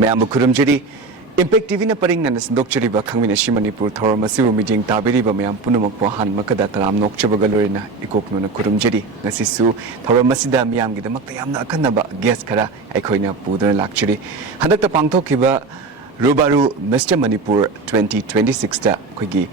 mayam kuramjiri impact TV na paring na sindokchari ba KHANGMINASI Manipur thoramasi bu meeting tabiri ba mayam punamak po han makada taram nokchaba galorina ikokno na kuramjiri ngasisu thoramasi da mayam gi damak yamna akanna ba guest khara aikhoina pudana lakchiri handak ta pangthokhiba RUBARU Mr. Manipur 2026 ta khoigi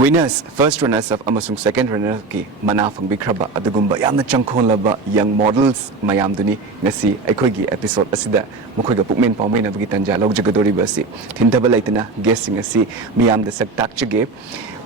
winners first runners of amasung second runner ki mana phangbikraba adugumba yamna changkhonlaba young models mayam duni ngasi aikhoigi episode asida mukhoiga pukmen pawmena bagi tanja logjagadori basi thindaba laitana guessing asi miyam da sak takchege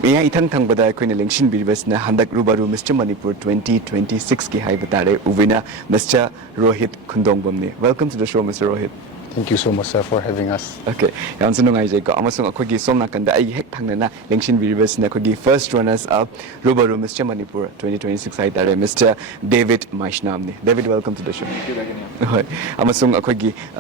meya ithang thangbada aikhoina lengshin biribasna handak RUBARU Mr. Manipur 2026 ki haibatare winner Mr. Rohit Khundongbamne. Welcome to the show, Mr. Rohit. Thank you so much, sir, for having us. Okay, I'm so nungai ko. Amasung akogi somna kanda ay hek thangna na lengshin biribas na akogi first runners up RUBARU Mr. Manipur 2026 ay tare Mr. David Maishnamni. David, welcome to the show. Thank you, Bagani. Amasung akogi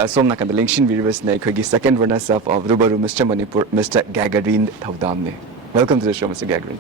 somna kanda lengshin biribas na akogi second runners up of RUBARU Mr. Manipur Mr. Gagarin Thaudamni. Welcome to the show, Mr. Gagarin.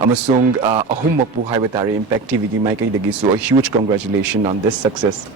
Amasung ahummakpu haibatare Impact TV gi maikai dagi so a huge congratulations on this success.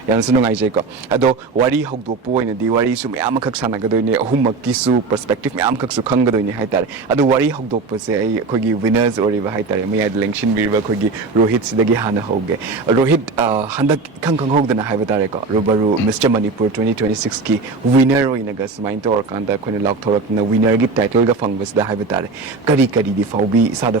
Yan sunung ay ko ado wari hogdok po ina di wari su mayam khak sana gadoy ni ahummak ki su perspective mayam khak su khang gadoy ni haitare ado wari hogdok po se ay khogi winners ori ba haitare may election birba khogi Rohit sidagi hana hoge Rohit handak khang hogdana haibatare ko RUBARU Mr. Manipur 2026 ki winner oi naga sumain to or kanda khone lok thorak na winner gi title ga fangbas da haibatare kari di faubi sada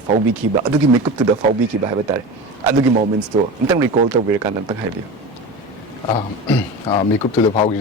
faubi ki ba adugi makeup to da faubi ki ba haibatare adugi moments to intang recall to wir kan intang haibi Makeup to the power.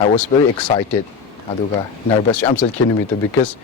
I was very excited. Aduga nervous. I'm such kilometer because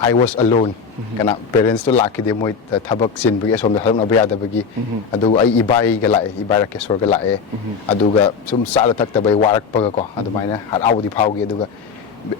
I was alone. Kana parents to lucky they might tabak sin because from the home of the bagi. Adu I ibai galai ibai rakesor galai. Aduga some sala takta by warak pagako. Adu mina had out the power. Aduga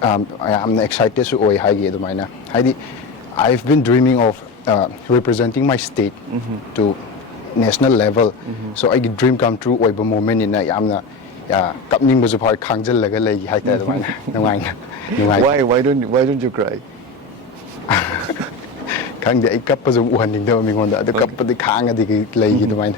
I am excited so oi high adu mina. I've been dreaming of representing my state to national level. So I dream come true by the moment in yamna kapning was a part kangjal laga lagi haita why don't you cry? Kang de kap pa zum uhan ning da mi ngonda adu kap de khanga de lagi dumai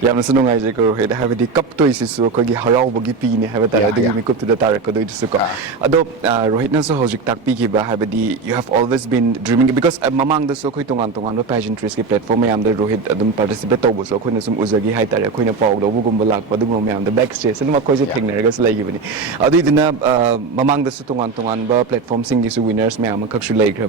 yamna sunung ai ko he have the cup to is so ko gi harau bagi pi ne have ta de mi kup to the tar ko do su ko ado Rohit na so hojik tak pi ki ba have the you have always been dreaming because mamang da so khoi tongan pageantries ki platform yam da Rohit adum participate to so khoi na sum uzagi hai tar khoi na pau do bu gum balak pa du ngom yam da backstage ma khoi je thengner ga slai gi bani adu idina mamang da su tongan ba platform sing gi su winners me am khak su lai gra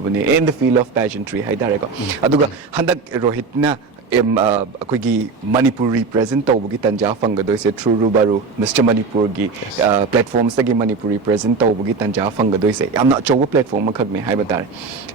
bani in the field of pageantry hai tar ko aduga handak Rohit na akogi Manipur represent tawbugi tanja fangadoise through RUBARU Mr. Manipur gi platforms tagi Manipur represent tawbugi tanja fangadoise yamna chowa platform khak me haibatare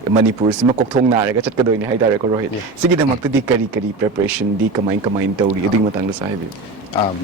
Manipur sima kokthong narega chatkadoini haidare ko Rohit sigi damakta di kari preparation di kamai tawri edi matang da sahibi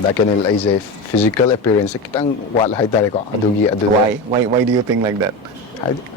that can is a physical appearance kitang wal haidare ko adugi adu why do you think like that?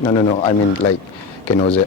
No I mean like kenoze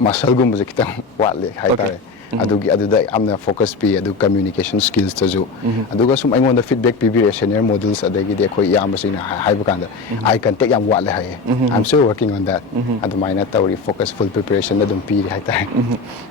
muscle gum was kitang wal haidare adugi aduda amna focus pi adu communication skills to jo aduga sum aingon the feedback pb senior models adagi de khoi yam sing haiba kanda I can take yam wale hai I'm still working on that adu mina tawri focus full preparation adum pi hai ta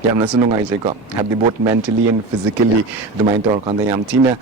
yamna sunungai je ko have the both mentally and physically adu mina tor kanda yam tina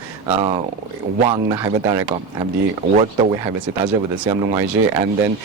wang na haiba ta ko have the work to we have se taja with the same nungai je and then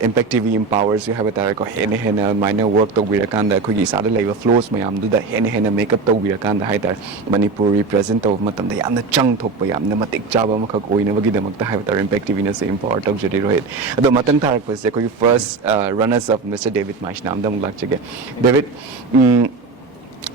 Impact TV empowers you have ta ko hena mina work to we kanda khoi sa da level flows mayam du da hena makeup to we kanda hai ta Manipur represent of matam da yamna chang thok pa yamna matik chaba makak oina bagi damak ta hai ta Impact TV na same part of jeri Rohit ado matang tarak pa se ko first runners of Mr. David Maishnam dam lak chege David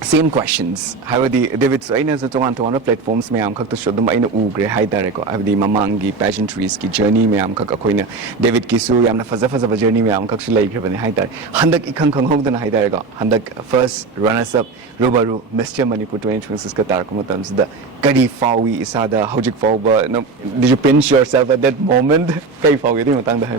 same questions how the David so ina so tongan platforms me am khak to shodum aina ugre hai tare ko abdi mamangi pageantries ki journey me am khak akoina David ki su yamna faza journey me am khak su lai khrebani hai tare handak ikhang hogdana hai tare ko handak first runners up RUBARU Mr. Manipur 2026 ka tar ko matam da kari fawi isada hojik fawba no did you pinch yourself at that moment kai fawi di matang da hai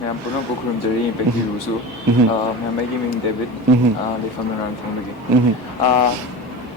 me am puno bukrum jeri Impact rusu me am making David le family thong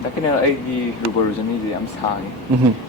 Takina aigi RUBARU journey je am sang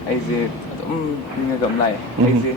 ai je ninga gam lai ai je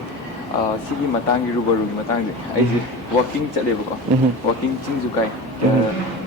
sigi matang RUBARU matang je ai je walking chale ko walking chingju kai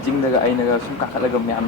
ꯆꯤꯡꯗꯒ ꯑꯩꯅꯒ ꯁꯨꯝ ꯀꯥꯈꯠꯂꯒ ꯃꯌꯥꯝ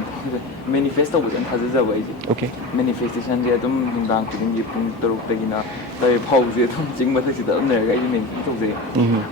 manifest ꯇꯧꯕꯁꯦ ꯌꯥꯝ ꯊꯥꯖꯖꯕ ꯑꯩꯁꯦ Okay. ꯃꯦꯅꯤꯐꯦꯁꯇꯦꯁꯟꯁꯦ ꯑꯗꯨꯝ ꯅꯨꯡꯗꯥꯡ ꯈꯨꯗꯤꯡꯒꯤ ꯄꯨꯡ 6ꯇꯒꯤꯅ 8 ꯐꯥꯎꯁꯦ ꯑꯗꯨꯝ ꯆꯤꯡ ꯃꯊꯛꯁꯤꯗ ꯑꯗꯨꯝ ꯂꯩꯔꯒ ꯑꯩꯁꯦ ꯃꯦꯅꯤꯐꯦꯁ ꯇꯧꯖꯩ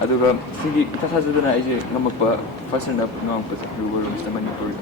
ꯑꯗꯨꯒ ꯁꯤꯒꯤ ꯏꯊꯥ ꯊꯥꯖꯗꯅ ꯑꯩꯁꯦ ꯉꯝꯃꯛꯄ ꯐꯥꯔꯁ ꯔꯟ ꯑꯞ ꯉꯝꯃꯛꯄꯁꯦ ꯔꯨꯕꯔꯨ ꯃꯤꯁꯇꯔ ꯃꯅꯤꯄꯨꯔꯗ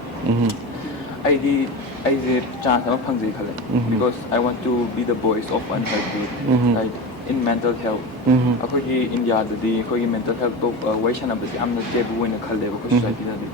ꯑꯩꯁꯦ ꯆꯥꯟꯁ ꯑꯃ ꯐꯪꯖꯩ ꯈꯜꯂꯦ because I want to be the voice of unheard youth like in mental health ꯑꯩꯈꯣꯏꯒꯤ ꯏꯟꯗꯤꯌꯥꯗꯗꯤ ꯑꯩꯈꯣꯏꯒꯤ mental health ꯋꯥꯔꯤ ꯁꯥꯟꯅꯕꯁꯦ ꯌꯥꯝꯅ ꯇꯦꯕꯨ ꯑꯣꯏꯅ ꯈꯜꯂꯦꯕ ꯑꯩꯈꯣꯏ ꯁꯣꯁꯥꯏꯇꯤꯗꯗꯤ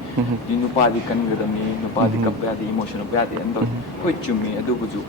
ꯅꯨꯄꯥꯗꯤ ꯀꯟꯒꯗꯕꯅꯤ ꯅꯨꯄꯥꯗꯤ ꯀꯞꯄ ꯌꯥꯗꯦ ꯏꯃꯣꯁꯟ ꯎꯠꯄ ꯌꯥꯗꯦ ꯑꯗꯨꯝ ꯇꯧꯋꯤ ꯍꯣꯏ ꯆꯨꯝꯃꯤ ꯑꯗꯨꯕꯨꯁꯨ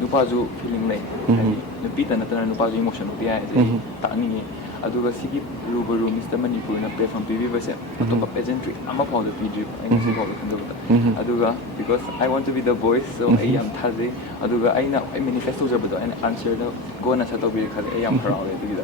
ꯅꯨꯄꯥꯁꯨ ꯐꯤꯂꯤꯡ ꯂꯩ ꯍꯥꯏꯗꯤ ꯅꯨꯄꯤꯇ ꯅꯠꯇꯅ ꯅꯨꯄꯥꯁꯨ ꯏꯃꯣꯁꯟ ꯎꯠꯄ ꯌꯥꯏ ꯑꯩ ꯇꯥꯛꯅꯤꯡꯉꯤ ꯑꯗꯨꯒ ꯁꯤꯒꯤ ꯔꯨꯕꯔꯨ ꯃꯤꯁꯇꯔ ꯃꯅꯤꯄꯨꯔꯅ ꯄ꯭ꯂꯦꯠꯐꯣꯝ ꯄꯤꯕꯤꯕꯁꯦ ꯑꯇꯣꯞꯄ ꯄꯦꯖꯦꯟꯇ꯭ꯔꯤ ꯑꯃ ꯐꯥꯎꯗ ꯄꯤꯗ꯭ꯔꯤꯕ ꯑꯩ ꯉꯁꯤ ꯐꯥꯎꯗ ꯈꯟꯖꯕꯗ ꯑꯗꯨꯒ because I want to be the voice so ꯑꯩ ꯌꯥꯝ ꯊꯥꯖꯩ ꯑꯗꯨꯒ ꯑꯩꯅ ꯃꯦꯅꯤꯐꯦꯁ ꯇꯧꯖꯕꯗꯣ ꯑꯩꯅ ꯑꯟꯁꯔꯗ ꯒꯣꯟꯅ ꯁꯠ ꯇꯧꯕꯤꯔꯦ ꯈꯜꯂꯦ ꯑꯩ ꯌꯥꯝ ꯍꯔꯥꯎꯋꯦ ꯑꯗꯨꯒꯤꯗ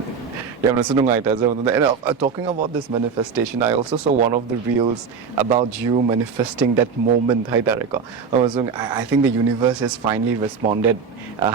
ꯌꯥꯝꯅꯁꯨ ꯅꯨꯡꯉꯥꯏꯇꯖꯕꯗꯨꯅ and talking about this manifestation I also saw one of the reels about you manifesting that moment ꯍꯥꯏꯇꯥꯔꯦꯀꯣ ꯑꯃꯁꯨꯡ I think the universe has finally responded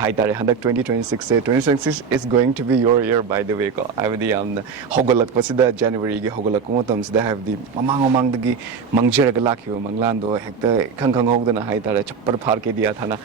ꯍꯥꯏꯇꯥꯔꯦ ꯍꯟꯗꯛ 2026ꯁꯦ 2026 is going to be your year by the way ꯀꯣ ꯍꯥꯏꯕꯗꯤ ꯌꯥꯝꯅ ꯍꯧꯒꯠꯂꯛꯄꯁꯤꯗ ꯖꯅꯋꯥꯔꯤꯒꯤ ꯍꯧꯒꯠꯂꯛꯄ ꯃꯇꯝꯁꯤꯗ ꯍꯥꯏꯕꯗꯤ ꯃꯃꯥꯡꯗꯒꯤ ꯃꯥꯡꯖꯔꯒ ꯂꯥꯛꯈꯤꯕ ꯃꯪꯂꯥꯟꯗꯣ ꯍꯦꯛꯇ ꯏꯈꯪ ꯈꯪꯍꯧꯗꯅ ꯍꯥꯏꯇꯥꯔꯦ ꯆꯞꯄꯔ ꯐꯥꯔꯀꯦ ꯗꯤꯌꯥ ꯊꯥꯅ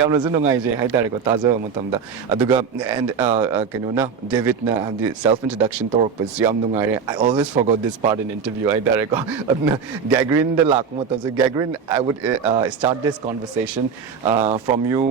ꯌꯥꯝꯅꯁꯨ ꯅꯨꯡꯉꯥꯏꯖꯩ ꯍꯥꯏꯇꯥꯔꯦꯀꯣ ꯇꯥꯖꯕ ꯃꯇꯝꯗ ꯑꯗꯨꯒ and ꯀꯩꯅꯣꯅ ꯗꯦꯕꯤꯠꯅ ꯍꯥꯏꯕꯗꯤ ꯁꯦꯜꯐ introduction ꯇꯧꯔꯛꯄꯁꯨ ꯌꯥꯝ ꯅꯨꯡꯉꯥꯏꯔꯦ I always forgot this part in interview ꯍꯥꯏꯇꯥꯔꯦꯀꯣ ꯑꯗꯨꯅ Gagrinda ꯂꯥꯛꯄ ꯃꯇꯝꯁꯦ Gagrin I would start this conversation from you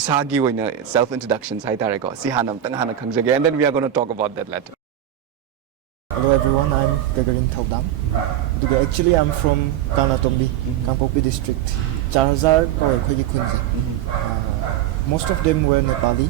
ꯏꯁꯥꯒꯤ ꯑꯣꯏꯅ self introductions ꯍꯥꯏꯇꯥꯔꯦꯀோ ꯁꯤ ꯍꯥꯟꯅ ꯑꯝꯇꯪ ꯍꯥꯟꯅ ꯈꯪꯖꯒꯦ and then we are going to talk about that later. Hello everyone, I'm Gagarin Thaudam. Actually I'm from Karnatombi, Kangpokpi district. 4000 kawai khoi gi khunje. Most of them were Nepali.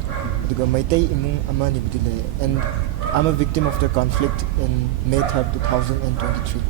Maitai imung amani bidile and I'm a victim of the conflict in May 3rd 2023.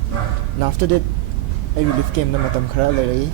And after that I relief came na matam khara lerai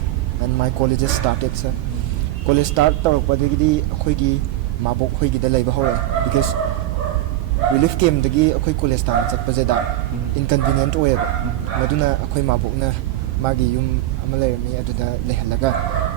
and my colleges started sir. College start tawpadagi khoi gi mabok khoi gi da laiba hore because relief came dagi akhoi college tan chakpaje da inconvenient oye maduna akhoi mabokna magi yum ama leirami aduda lehalaga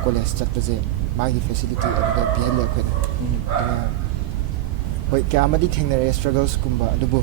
college chakpaje magi facility aduda pihale akhoi na hoi kamadi thengnare struggles kumba adubu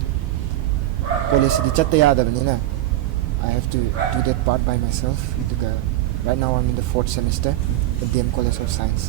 college di chatta yadabanina I have to do that part by myself aduga right now I'm in the 4th semester at DM College of Science.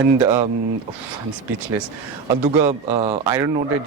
And I'm speechless. Aduga, I don't know that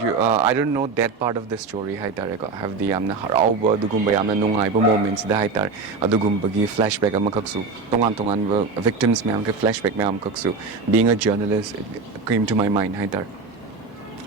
I don't know that part of the story. Haitareko have the amna harauba adugumba amna nungaiba moments da haitar adugumba gi flashback amakaksu tongan victims me amke flashback me amkaksu being a journalist it came to my mind haitar.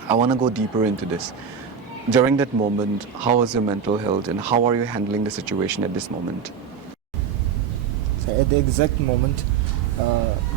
I want to go deeper into this. During that moment, how was your mental health and how are you handling the situation at this moment? So at the exact moment,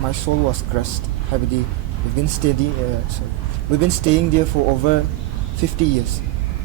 my soul was crushed. We've been staying there for over 50 years.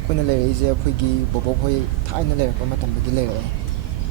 Koina lere ise akhoi bobo khoi thaina lere pa matam gi lere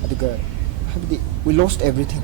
aduga we lost everything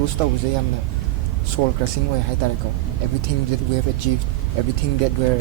lost awuse yamna soul crushing way haitare ko everything that we have achieved everything that were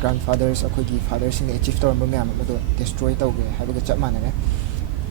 grandfathers akhoi gi fathers in achieve toramba myam ado destroy tawge habiga chap manare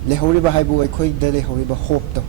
lehoriba haibu akhoi da lehoriba hope to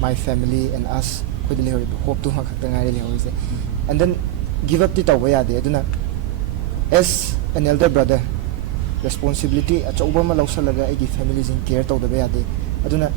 my family and us khoi lehoriba hope to hakta ngare lehorise and then give up the tawba yade aduna as an elder brother responsibility achauba ma lausalaga agi families in care tawda yade aduna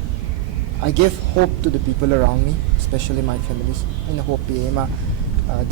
I gave hope to the people around me especially my families in hope ema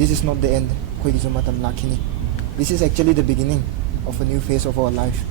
this is not the end khoi gi matam lakhini this is actually the beginning of a new phase of our life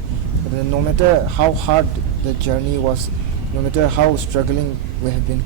but no matter how hard the journey was no matter how struggling we have been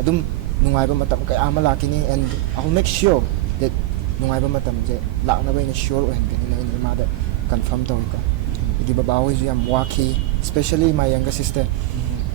adum nungaiba matam kay ama lakini and I will make sure that nungaiba matam je lakna ba ina sure ohen gani na ma da confirm tawi ko igi baba ho ju yam waki especially my younger sister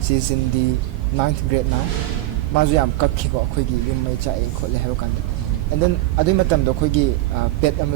she is in the 9th grade now ma ju yam kakhi ko khoi gi yum mai cha e khole ha kan and then adui matam do khoi gi pet am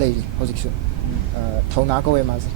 lei hojik su thauna ko we ma se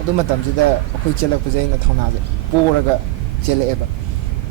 adu matam ji da khoi chelak pujai na thauna je poraga chele eba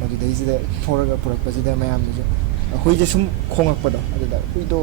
madu dai ji da poraga purak paji da mayam ju khoi je sum khongak pado adu da khoi do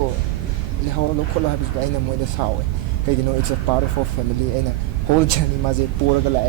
le haw lo kholo habis da ina moi da sawe kai you know it's a part of our family and whole journey ma je poraga la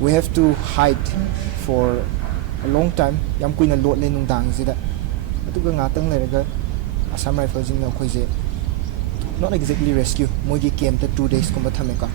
we have to hide for a long time yam kuina lot le nung dang ji da adu ga ngatang le ga Assam Rifles in khoi je not exactly rescue moi gi camp ta 2 days kumba thame ka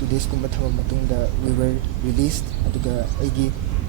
2 days kumba thama matung da we were released aduga aigi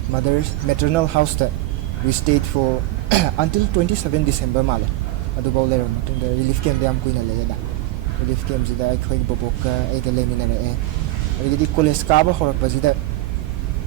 mother's maternal house that we stayed for until 27 December male. Adubao lero matung the relief camp de am kuina leda. Relief camp zida ai khoi boboka ai ga lemina re. Agidi college ka ba horak ba zida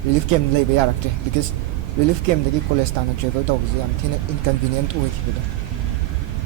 relief camp lei ba yarakte because relief camp de college tana travel to bi am thina inconvenient oi khibida.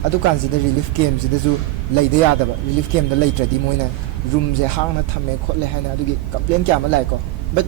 Adu kan zida relief camp zida zu lei de yada ba relief camp da lei tradi moina room je hang na thame khotle haina adugi complain kya ma lai ko. But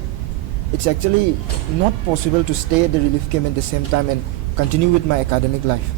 it's actually not possible to stay at the relief camp at the same time and continue with my academic life.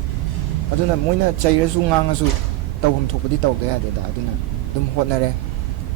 Aduna moina chairasu ngangasu tawhum thokpadi tawge ade da aduna dum hotnare.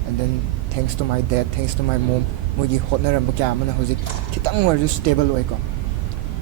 And then thanks to my dad, thanks to my mom, mogi hotnaram ba kya mana hojik khitang war stable oi ko.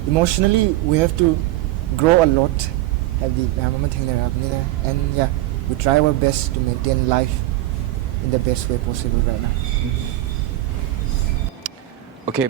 Emotionally we have to grow a lot, have the mama thingnara abnina, and yeah, we try our best to maintain life in the best way possible right now. Okay,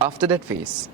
after that phase,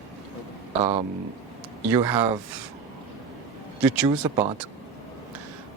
you have to choose a path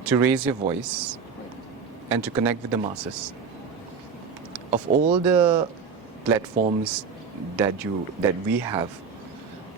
to raise your voice and to connect with the masses. Of all the platforms that we have,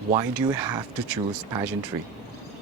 why do you have to choose pageantry?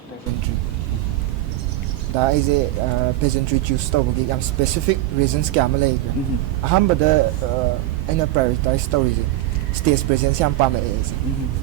Pageantry. That is a pageantry choose story. Am specific reasons kya malay. Ahambada ina prioritize stories. Stage presence am pama is.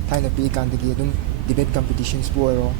Taina pi kandagi dum debate competitions puero,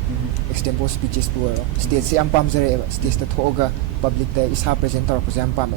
extempo speeches puero. Stage se am pam zare stage ta thoga public ta isa presenter ko am pama.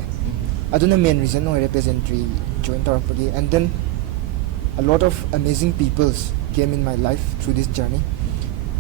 Aduna main reason no pageantry join tor pagi, and then a lot of amazing peoples came in my life through this journey,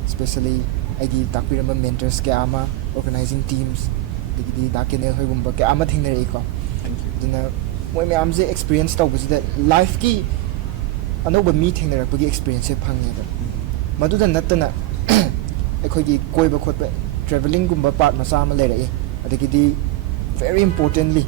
especially agi takpiramba mentors ke ama organizing teams digidi dakenel hoigumba ke ama thingnare ko. Duna moi me amje experience taw bujida life ki anoba mi thingnare pagi experience phangye da maduda natana ekhoi gi koiba khotba traveling gumba part masa ama lere adagidi very importantly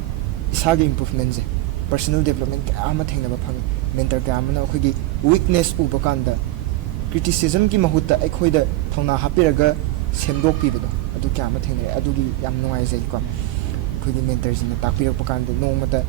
isagi improvements personal development ke ama thingnaba phang mentor ke ama na ekhoi gi weakness uba kanda criticism ki mahutta ekhoi da thona hapiraga semdok pibado adu kya ma thingnare adugi yam nungai jai ko ekhoi gi mentors na takpirak pakanda nongmata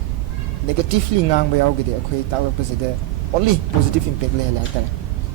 negatively ngang ba yawgide ekhoi taklak pasida only positive impact le la tare.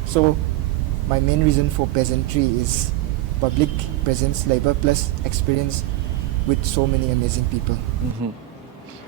So my main reason for pageantry is public presence, labor plus experience with so many amazing people.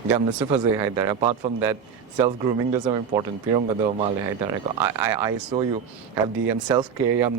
Apart from that, self-grooming is important. I saw you have the self-care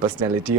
personality.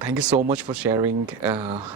Thank you so much for sharing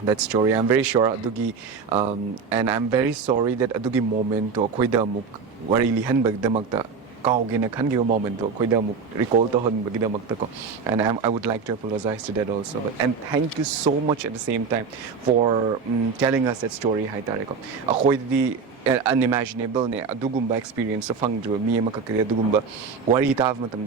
that story. I'm very sure Adugi, and I'm very sorry that Adugi moment or koida muk wari lihan bagdamakta kaugina khangi moment to koida muk recall to hon bagdamakta ko, and I would like to apologize to that also. But, and thank you so much at the same time for telling us that story. Hai tareko akoidi unimaginable ne adugumba experience of fangdru mi makakri adugumba wari tav matam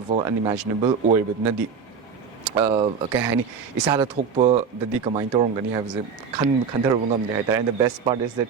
for unimaginable or but nadi kahani isada thokpa dadi kamai torongani have khandarungam de and the best part is that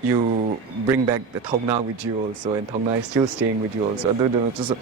you bring back the thongna with you also, and thongna is still staying with you also. Just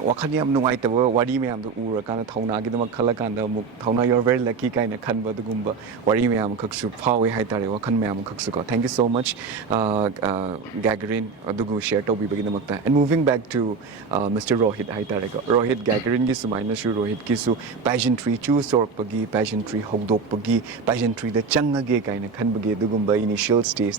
wakhani am nungai ta wari me am to ura kana thongna gi dama khala kanda muk thongna, you're very lucky kaina khanba dugumba wari me am khaksu phawi hai tare wakhan me am khaksu ko. Thank you so much Gagarin adugu share to bi bagi damakta. And moving back to Mr. Rohit hai tare ko Rohit Gagarin gi sumaina shu Rohit ki su pageantry choose or pagi pageantry hogdok pagi pageantry the changage kaina khanbagi dugumba initial stage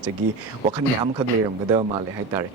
tagi wakhan me am khagleram gada male hai tare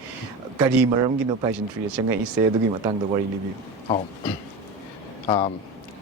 kari maram gi no pageantry changa ise dugi matang da wari libi.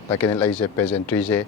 Like in like pageantry je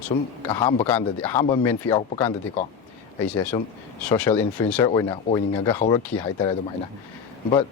sum aham bakanda di aham men fi au bakanda di ko ai je sum social influencer oina oininga ga haurakhi hai tare dumaina, but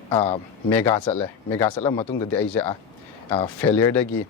mega chatla matung da di ai je failure dagi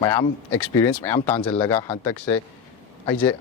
mayam experience mayam tanjal laga hantak se ai je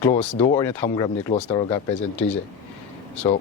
close door oina thamgram ni close taraga pageantry je. So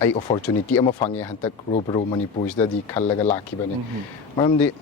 I opportunity ama fange hantak RUBARU Manipur da di khallaga lakhi bane maram di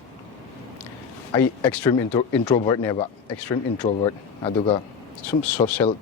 I extreme introvert neba extreme introvert aduga some social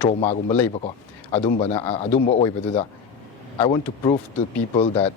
trauma gumba leiba ko adumba oiba da I want to prove to people that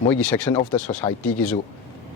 moigi section of the society gizu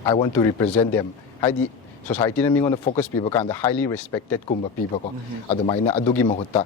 I want to represent them. Haidi society na mingon na focus piba kan the highly respected kumba piba ko adumaina adugi mahutta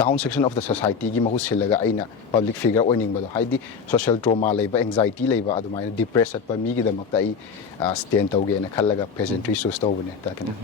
down section of the society gi mahu silaga aina public figure oining bado haidi social trauma leba anxiety leba adumaina depressed at pa mi gi damakta ai stand tawge na khallaga pageantry so stowne ta kana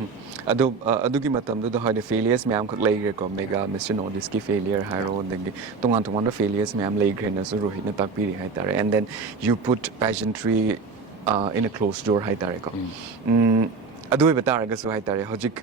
adugi matam do haide failures mayam khak leigre ko mega Mr. Nordis ki failure hairo dagi tongan failures mayam leigre na so rohit na takpiri hai tare and then you put pageantry in a closed door hai tare ko adu bata ga so hai tare hojik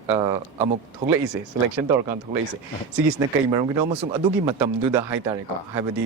amuk thoglai ise selection tor kan thoglai ise sigis na kai maram gino masung adugi matam du da hai tare ko habadi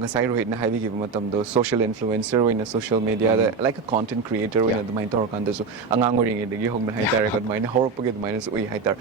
ngasai rohit na haibi gi matam do social influencer in a social media like a content creator in the main tor kan da so angang ring gi hong na hai tare ko main horok page minus ui hai tare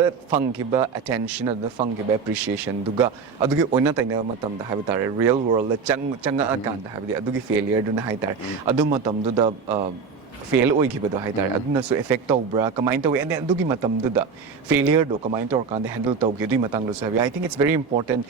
the fungiba attention the fungiba appreciation duga adugi oina taina matam da hai tare real world la changa kan da habadi adugi failure du na hai tare adu matam du da fail oi gi bado hai tare aduna so effect tawbra kamain tawi and adugi matam du da failure do kamain tor kan handle taw gi du matang lo sabi I think it's very important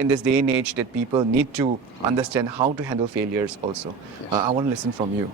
in this day and age that people need to understand how to handle failures also. I want to listen from you.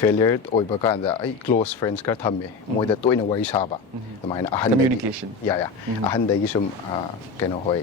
Failure oiba kan da ai close friends ka thamme moida toina wari saba tamaina ahan Communication. ahan dagi sum keno hoy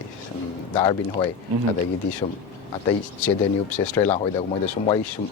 darbin hoy adagi di sum atai chede new Australia hoy da moida sum wari sum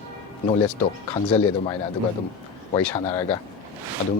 knowledge to khangzale do maina aduga dum wai sanaraga adum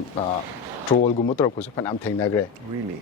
troll gumo tor ko so fan am thengnagre Really?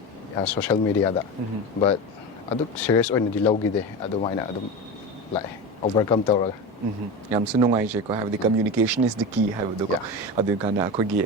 social media da but adu serious oina di lawgi de adu maina adum lai overcome tawraga yam sunungai je ko have the communication is the key have do adu kana akogi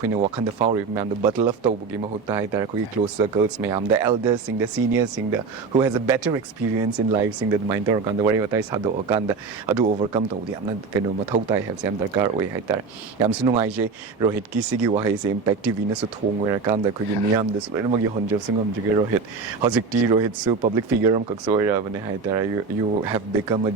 koine wakan the fauri ma'am the battle of tawbugi mahuta hai tar akogi close circles ma'am the elders sing the seniors sing the who has a better experience in life sing the mind tor kan the wari watai sado kan the adu overcome tawdi amna keno mathau tai have sam darkar oi hai tar yam sunungai je rohit ki sigi wahai se impact tv na su thong wer kan da akogi niyam de suloi magi honjob singam jige rohit hojik ti rohit su public figure am kak soira bane hai tar you have become a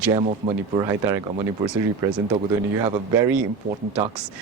gem of Manipur hai tar Manipur se represent tawdo you have a very important task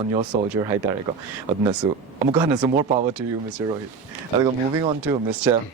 on your soldier hai tar ko adna su amuka na more power to you Mr. Rohit. Moving on to Mr.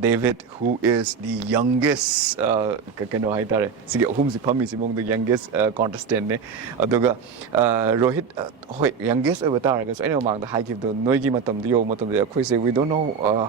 David, who is the youngest kano hai tare sige hum si phami si mong the youngest contestant ne aduga Rohit hoi youngest avatar ga so ina mang da high give the noi gi matam the yo matam the khoi say we don't know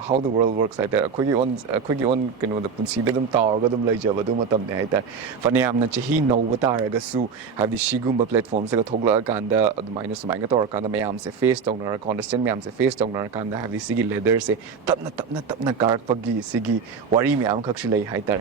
how the world works like that khoi gi on kano the punsi da dum tar ga dum lai jaba dum matam ne hai tar fani am na chahi no watar ga su have the shigumba platforms ga thogla kan da admaina sumai ga tor kan da mayam se face tongnar contestant mayam se face tongnar kan da have the sigi leather se tapna karakpagi sigi wari mayam khakshi hai tar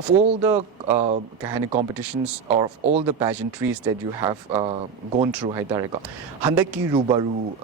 of all the kahani competitions or of all the pageantries that you have gone through hai tar ko handaki rubaru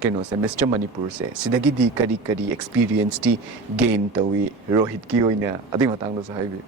keno se Mr. Manipur se sidagi di kari experience ti gain tawi Rohit ki oina adi matang lo sa haibi.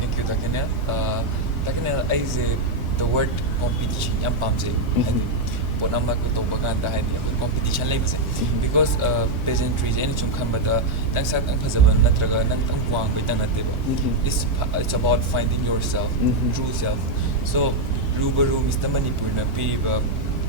Thank you takena aize the word competition yam pamje ponama ko to baganda hai ni competition lai base because pageantry je ni chum khambada tang sak ang phajaban natraga nang tang wang bai tang natte ba it's about finding yourself true self so rubaru Mr. Manipur na pi ba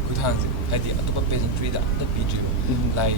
kuthang hai di atopa pageantry da the pg like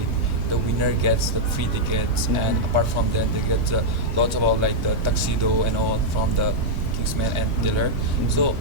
the winner gets the free tickets and apart from that they get lots of like the tuxedo and all from the kingsman and dealer so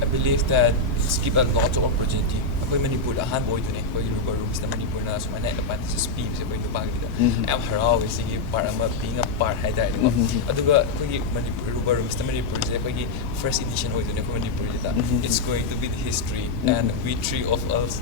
I believe that it's give a lot of opportunity. Ako Manipur ahan boy dun ko rubaru Mr. Manipur na so manai dapat sa speed sa boy lupag dito. Am haraw sige para ma being a part hay dai mo. Aduga ko Manipur rubaru Mr. Manipur je ko first edition oy dun ko Manipur dita. It's going to be the history and we three of us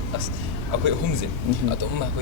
ako humzin. Ato ma ko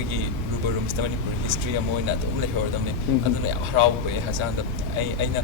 rubaru Mr. Manipur history amo na to umle hor dam ne. Aduna am haraw boy hasang da aina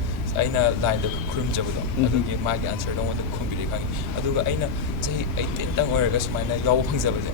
line da khrum jabdo. Adugi magi answer don't want to compete kang. Aduga aina say 18 tang or gas mana yaw phangjabaje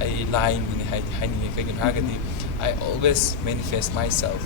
ai line ni hai ni kai gun hagadi I always manifest myself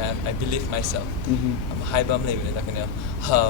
and I believe myself am hai bam nei bele takane ha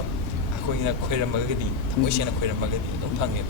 akoi na khoiram magadi thoi sena khoiram magadi dum phange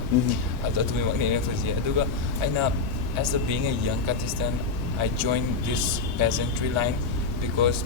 adu tu mak nei faji aduga aina as a being a young contestant I joined this pageantry line because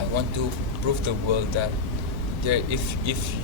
I want to prove the world that if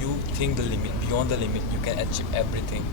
you think the limit beyond the limit you can achieve everything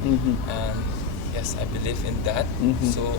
and yes I believe in that so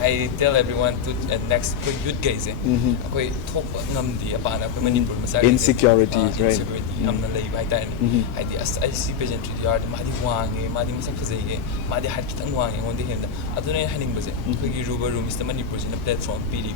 I tell everyone to next ko youth guys akoi thok ngamdi apana ko Manipur masa Insecurities, right? insecurity amna lay bai ta I as I see pageantry yard madi wange madi masak phajai madi hat kitang wange ngonde henda aduna haning base ko gi rubaru Mr Manipur jina platform piri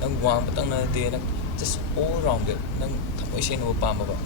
nang wang patang na de nang just all around it nang thamoi sen no pa ma ba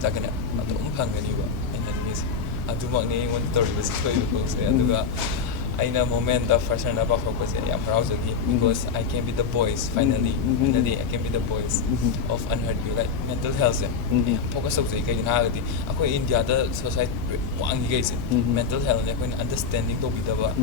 jagana adum phangani ba enemies aduma nge ngon tor base thoi ko se aduga aina moment of first and above ko se am proud of it because I can be the voice finally I can be the voice of unheard view like mental health focus of kai na gadi akoi India da society wang gi guys mental health ne ko understanding to be the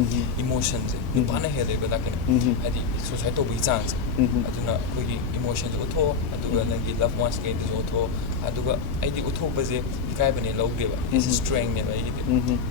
emotions ni pa na hele ba lakina adi society to be chance aduna ko gi emotions utho aduga nagi love ones kai do utho aduga ai di utho ba je ikai bane log de ba is strength ne ba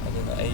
aduna ai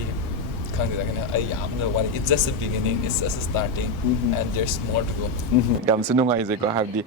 it's just a beginning, it's just a starting, and there's more to go. Yam sunung ay ko have the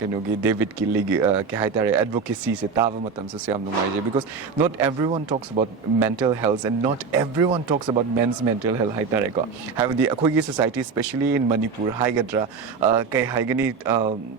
kanogi David Killig kahaitare advocacy se tava matam sa siyam nung ay because not everyone talks about mental health and not everyone talks about men's mental health haitare ko have the akogi society especially in Manipur haigadra kay haigani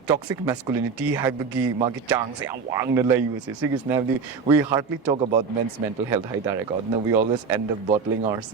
toxic masculinity haibagi magi chang se am wang na lai was sigis na the we hardly talk about men's mental health haitare ko no we always end up bottling ourselves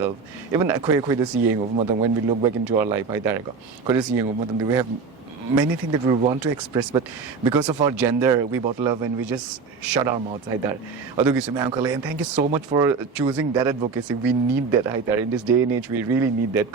even when we look back into our life we have many things that we want to express, but because of our gender, we bottle up and we just shut our mouths. And thank you so much for choosing that advocacy. We need that. In this day and age, we really need that.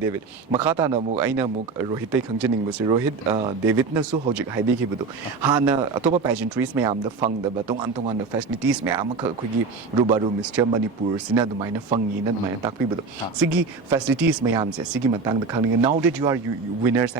David. Makata na mo ay na mo Rohit ay kangjaning mo si Rohit David na so hojik haidi kibudo. Hana atopa pageantries may am the fang the batong antongan the facilities may am kugi rubaru Mr Manipur sina dumay na fangi na dumay takpi budo. Sigi facilities may am se sigi matang the kang. Now that you are winners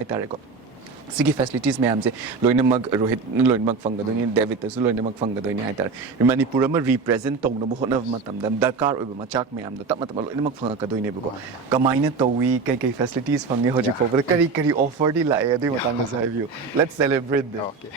Sigi facilities may am say loina mag Rohit loina mag fangadoni David tasu loina mag fangadoni haitar Manipur ma represent tong no mo hotna matam dam dakar oiba machak may am da tap matam loina mag fangadoni ne buko kamaina tawi kai facilities fangi hoji for kari offer di la adi matang na sa view let's celebrate them okay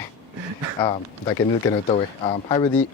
da kenil keno tawi haibadi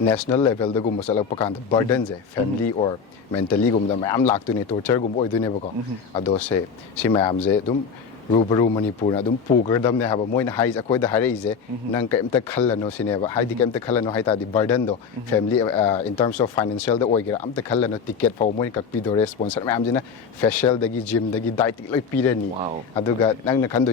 national level da gum masalak pakan burdens family or mentally gum da mayam laktu ne torture gum oi du ne buko ado se si mayam je dum Rubaru Manipur adum pugar ne haba moina hais akoi da hare ise nang kaimta khallano sineba haidi kaimta khallano haita di burden do family in terms of financial da oigira amta khallano ticket for moina kakpi do sponsor ma amjina facial dagi gym dagi diet loi pirani aduga nang na khandu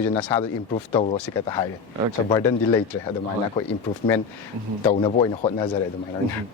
jina sa improve tawro sikata hare so burden di laitre adumaina ko improvement tawna boina hotna jare adumaina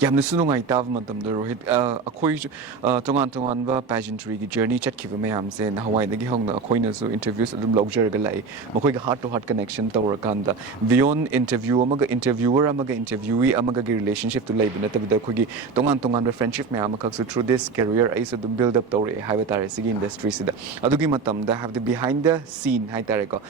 yamna sunungai tav matam do Rohit akoi tongan ba pageantry gi journey chat khiba mayam se na hawai dagi hongna akoi na so interviews adum logger ga lai makoi ga heart to heart connection tawra kanda beyond interview amaga interviewer amaga interviewee amaga gi relationship to lai bina tabida khoi gi tongan friendship me amakak so through this career I so build up tawre haiba tare sigi industry sida adugi matam da have the behind the scene hai tare ko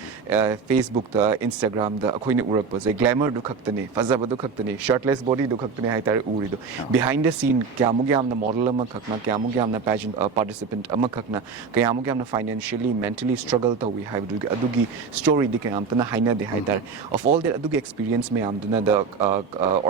Facebook da Instagram da khoi ne urak pa se glamour du khaktani fazaba du khaktani shirtless body du khaktani hai tare uri do behind the scene kyamu gyam na model ama khakna kyamu gyam na pageant participant ama khakna kyamu gyam na financially mentally struggle to we have adugi story dikay amtana haina de haidar of all that adugi experience may amduna the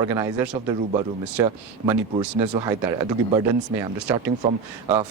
organizers of the Rubaru Mr Manipur sina so haidar adugi burdens may am starting from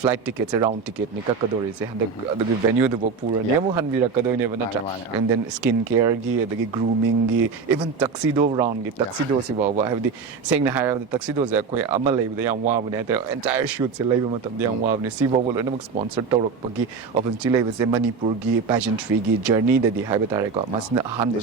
flight tickets around ticket ni kakadori se adugi venue the book pura niamu hanbira kadoi ne bana and then skin care gi adugi grooming gi even tuxedo round gi tuxedo si bawa have the saying na hire the tuxedo ze koi amal lay the yang wa bane the entire shoot se lay matam the yang wa bane si bawa no sponsor torok pagi opportunity lay se Manipur gi pageantry gi journey that the habitat ko mas na han de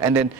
and then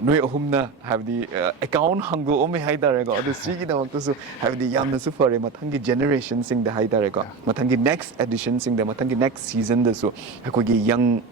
noi humna have the account hango ome haidar ko the sigi na to so have the yam su for mathangi generation sing the haidar ko mathangi next edition sing the mathangi next season the so ko gi young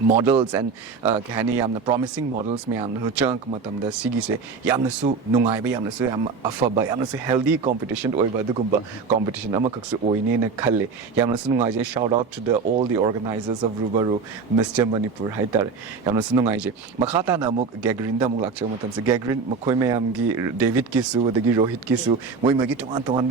models and kahani yamna promising models me am chunk matam da sigi se yamna su nungai ba yamna su yam afaba yamna su healthy competition oiba dugumba competition amakak su oine na khalle yamna su nungai je shout out to the all the organizers of Rubaru Mr Manipur haitar yamna su nungai je makhata na muk gagrin da muk lakcha matam se gagrin makhoi me am gi David kisu dagi Rohit kisu moi magi tongan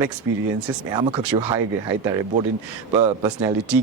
experiences me amakak su high haitar board in personality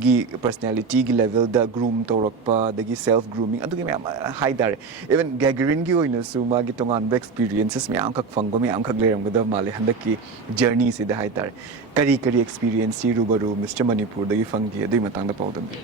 gi level da groom torok pa adagi self grooming adugi mayam haidare even gagarin gi oina su magi tongan ba experiences mayam kak fanggo mayam kak leram gada male handaki journey si da haidare kari experience si rubaru Mr. Manipur dagi fangi adui matang da pawdam bi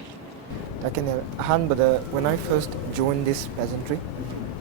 when I first joined this pageantry,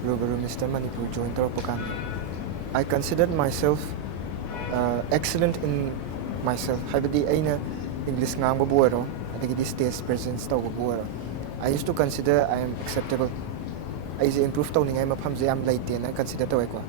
RUBARU Mr. Manipur joined Toropakan, I considered myself excellent in myself. Habadi aina English ngangba buero, adagi stage presence taw buero. I used to consider I am acceptable. I is improve taw ningai mafam je am laite na consider taw ko.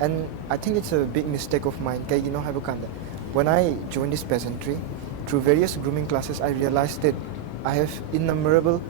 And I think it's a big mistake of mine. Kay you know habukanda. When I joined this peasantry, through various grooming classes, I realized that I have innumerable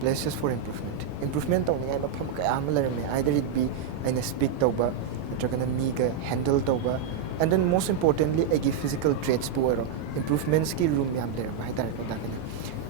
places for improvement. Improvement taw ningai mafam kay am larame. Either it be aina speak tawba, natragana mi ka handle tawba. And then most importantly, I give physical traits puero improvements ki room yam there by that.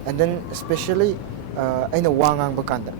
And then especially I know wangang bakanda.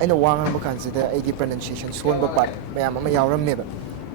I know wangang bakanda I give pronunciation shown by part mayam mayawram meba.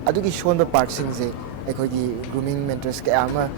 Adugi shown by part sings I could grooming mentors kama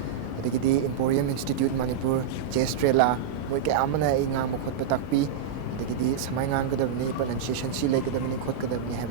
the Emporium Institute Manipur Jestrela with amana ingang mukot patakpi the samangang kadavni pronunciation she like the mini kot kadavni have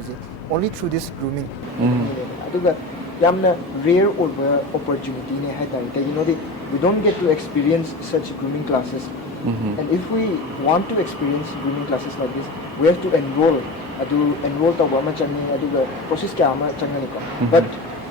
only through this grooming. Aduga yamna rare opportunity ne hai tai you know we don't get to experience such grooming classes. And if we want to experience grooming classes like this, we have to enroll to wama chani aduga process kya ama changani ko. But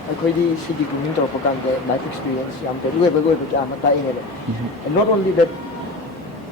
akhoi sigi grooming toropakan life experience yam valuable kya ama ta and not only that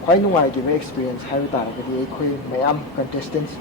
quite nungai give experience hai ta ra kadi akhoi mayam contestants,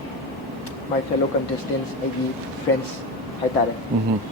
my fellow contestants, agi friends hai tare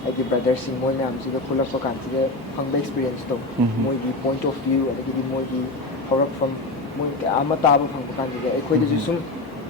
agi brothers sing moi mayam siga pull up kan siga phangda experience to moi gi point of view agi moi gi horap from moi ama ta ba phang kan siga akhoi de sum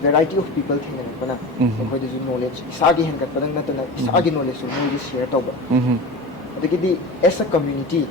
variety of people thing na bana akhoi de knowledge sagi hen kat padang na to na sagi knowledge moi gi share to ba adigi as a community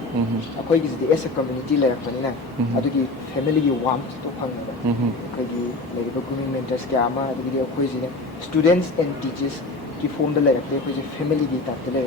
akhoi gi as a community la rakani na adigi family gi warmth to phang na akhoi gi like the grooming mentors ka ama adigi akhoi ji students and teachers ki form the like the family gi ta the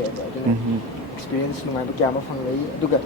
experience no ma ba kya ma phang lai aduga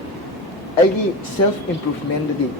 ai gi self improvement di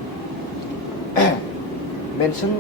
mention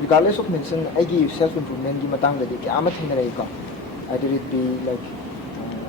regardless of mention ai gi self improvement gi matang da di kya ma thing rai ko either it be like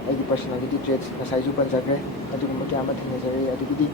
ai gi personality traits na sai ju pan jagre aduga ma kya ma thing rai adugi di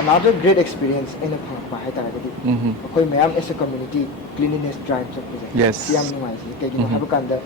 another great experience in a phang ba hai ta ga di koi mayam as a community cleanliness drive chak ba yes yam nungai ji ke gi ha ba kan da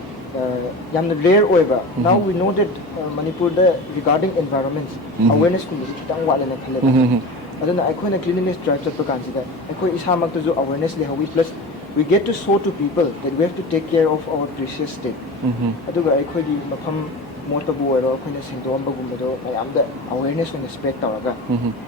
yam rare oiba now we know that Manipur the regarding environments awareness ku ji kitang wa na phale aduna ai khoi na cleanliness drive chak ba kan ji da ai khoi isa mak to jo awareness le hawi plus we get to show to people that we have to take care of our precious state aduga ai khoi gi mafam mota bu ero khoi na singdom ba gum do mayam da awareness on spread tawraga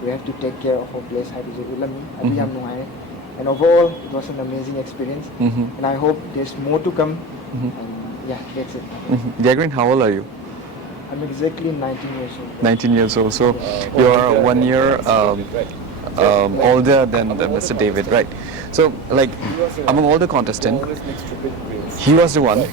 we have to take care of our place how is ulami adu yam nungai and overall it was an amazing experience and I hope there's more to come and yeah that's it. Gagrin, how old are you? I'm exactly 19 years old. 19 years old, so you are 1 year older than Mr. David, right? So like among all the contestants he was the one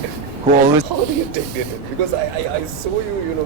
who always How do you take it? Because I saw you, you know,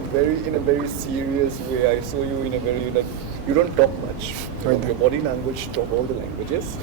in a very serious way. I saw you in a very like you don't talk much. Your body language talk all the languages,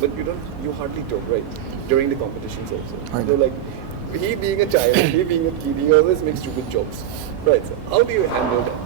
but you hardly talk, right? During the competitions also. So like he being a child, he being a kid, he always makes stupid jokes, right? So how do you handle that?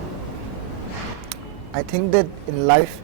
I think that in life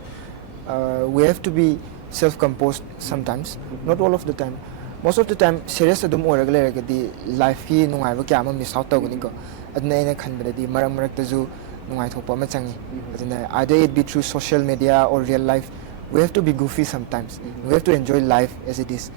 we have to be self-composed sometimes, not all of the time. Most of the time, serious adum oraga lerga di life ki nungai ba kya ma miss out tawgani ko adna ina khanbada di marak marak ta ju nungai thokpa ma changi adna either it be through social media or real life we have to be goofy sometimes we have to enjoy life as it is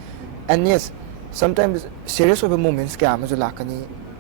and yes sometimes serious over moments kya ma ju lakani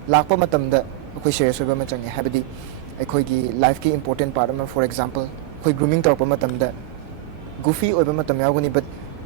lakpa matam da koi serious over ma changi habadi akhoi gi life ki important part ma for example koi grooming tawpa matam da goofy over matam yawgani but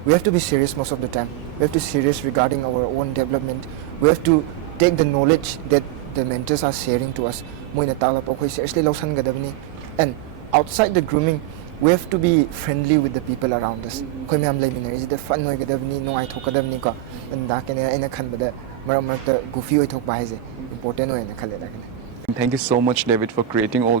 we have to be serious most of the time. We have to be serious regarding our own development. We have to take the knowledge that the mentors are sharing to us. Moina tala pa koi seriously lausan gadabni. And outside the grooming, we have to be friendly with the people around us. Koi me am lai mina is the fun noi gadabni no ai thok gadabni ka. And da kene ina khan bada marak marak ta goofy oi thok ba haise important oi na khale da kene. Thank you so much, David, for creating all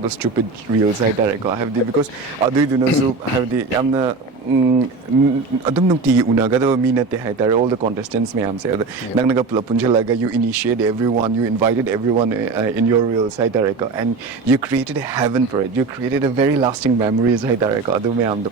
the stupid reels I have the because adu do know have the amna adum nungti unaga do minate hai all the contestants may am say nang naga punjalaga you initiate everyone, you invited everyone in your reels hai and you created a heaven for it. You created a very lasting memories hai adu me am the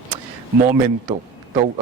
momento to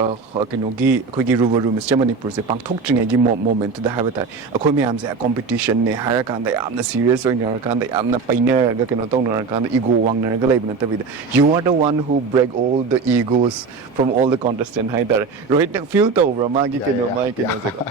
kinogi khogi rubaru Mr. Manipur se pangthok tringai gi moment da habata akhoi me am se competition ne hara kan da amna serious oina kan da amna painer ga kino tong kan ego wang na ga leibna tabida you are the one who break all the egos from all the contestant hai dar rohit feel to over ma gi kino mai kino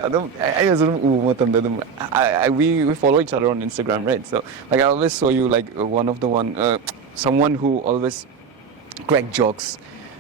adum I was matam da we follow each other on Instagram, right? So like I always saw you like one of the someone who always crack jokes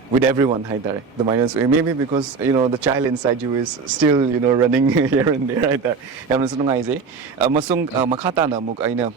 with everyone the minors maybe because the child inside you is still running here and there right there yamna sunu ngai je masung makhata na muk aina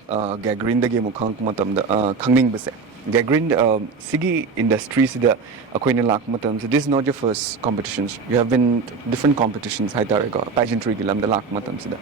gagrin da ge muk khang matam da khangning base gagrin sigi industry sida akoina lak matam so this is not your first competitions. You have been different competitions pageantry gilam da lak matam sida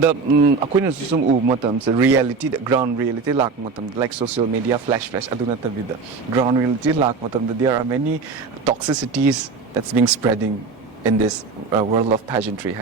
the akoina susum u matam so reality the ground reality lak matam like social media flash aduna ta vida ground reality lak matam there are many toxicities that's being spreading in this world of pageantry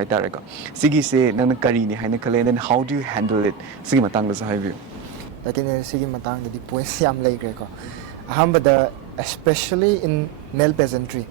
sigi se nang kari ni haina khale then how do you handle it sigi matang da sa have you like in sige matang di points yam lai gre ko ahambada especially in male peasantry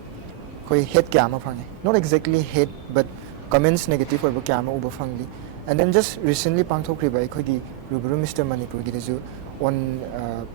koi hate kya ma phange not exactly hate but comments negative or kya ma uba phangli and then just recently pangthokri bai khoi gi rubaru Mr. Manipur gi ju on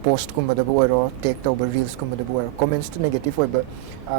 post kumba da boiro take over reels kumba da boiro comments to negative or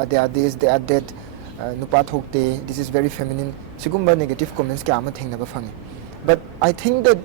they are this they are that nupa thokte this is very feminine sigumba negative comments kya ma thengna ba phange but I think that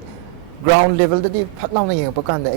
ground level that the patna na pakanda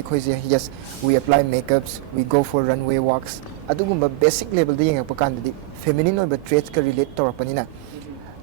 yes we apply makeups we go for runway walks adugumba basic level the yang pakanda the feminine or traits ka relate to panina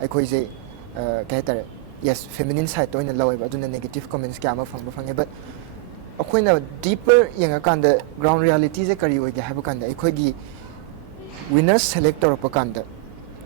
aikoise kaitare yes feminine side to in law aduna negative comments ka ma phang but akoina deeper yang kanda ground reality je kari oige habakanda aikogi winners select to pakanda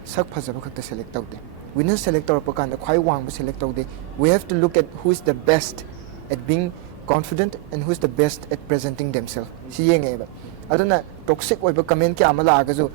sak phajaba khakta select tawde winners select to pakanda khwai wang select tawde we have to look at who is the best at being confident and who is the best at presenting themselves. See, aduna toxic oiba comment ki amala agazu.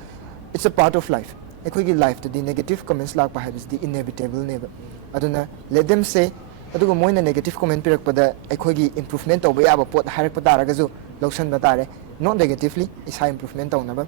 It's a part of life. Ekogi life the negative comments lag is the inevitable neighbor. Aduna let them say adugo moina negative comment pirak pada ekogi improvement over yaba pot harak pada agazu loksan batare not negatively is high improvement on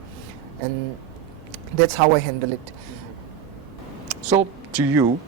and that's how I handle it. So to you,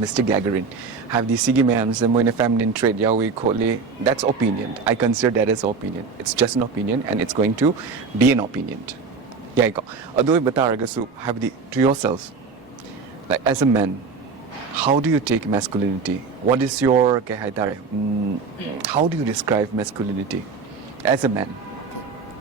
Mr. Gagarin, have the sigi ma'ams and moina feminine trait we call it, that's opinion. I consider that as opinion. It's just an opinion and it's going to be an opinion. Yeah, although bataraga have the to yourself, like as a man, how do you take masculinity? What is your how do you describe masculinity as a man?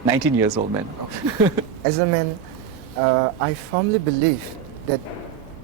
19 years old man. As a man, I firmly believe that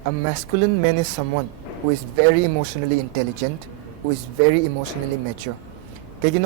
a masculine man is someone who is very emotionally intelligent, who is very emotionally mature. In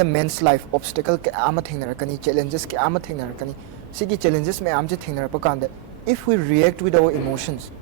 a man's life, obstacle ke ama thengnarakani, challenges ke ama thengnarakani. Sigi challenges me amje thengnarakanda. If we react with our emotions,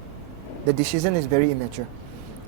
the decision is very immature.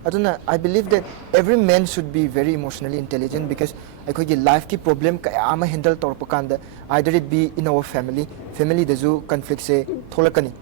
Aduna, I believe that every man should be very emotionally intelligent because aikogi life ki problem ka ama handle torpakanda. Either it be in our family deju conflict se tholakani.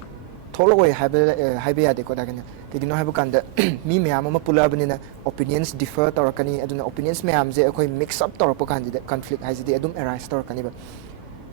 Tholaway haibe yade ko dagana. Kigino habukanda mi meyam ama pulabani opinions differ torakani aduna opinions meyam je akoi mix up torpakanda conflict haisidi adum arise torakani ba.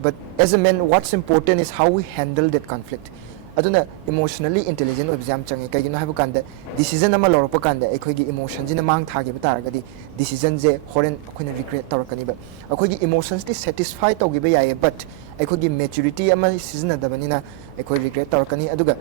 But as a man, what's important is how we handle that conflict. Aduna emotionally intelligent exam change kagino habukanda decision ama loropakanda akoigi emotions in mang thagi bataragadi decision je horen akoina regret torakani ba akoigi emotions ti satisfy togiba yaye but akoigi maturity ama season adabanina akoi regret torakani aduga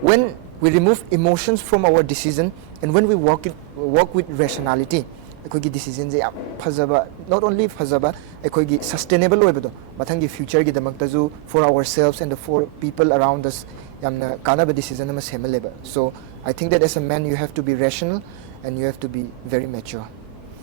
when we remove emotions from our decision and when we walk with rationality akoigi decision je phajaba not only phajaba akoigi sustainable oibedo mathangi future gi damaktazu for ourselves and for people around us yamna kanaba decision ama semaleba. So I think that as a man you have to be rational and you have to be very mature.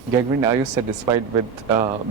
Gagrin, are you satisfied with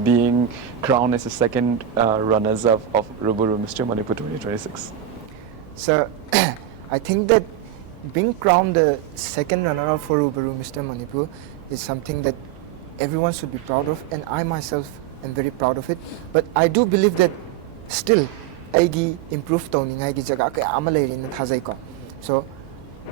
being crowned as the second runners-up of RUBARU Mr. Manipur 2026? So I think that being crowned the second runner-up for RUBARU Mr. Manipur is something that everyone should be proud of, and I myself am very proud of it. But I do believe that still aigi improve tawning aigi jaga kaya ama leiri na thajai ko. So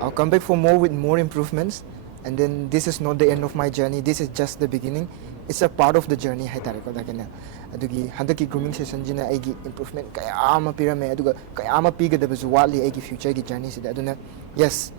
I'll come back for more with more improvements, and then this is not the end of my journey, this is just the beginning. It's a part of the journey hai tare ko dakena adugi handaki grooming session jina aigi improvement kaya ama pirame aduga kaya ama pigadabasu wali aigi future gi journey sida aduna yes,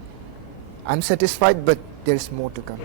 I'm satisfied, but there's more to come.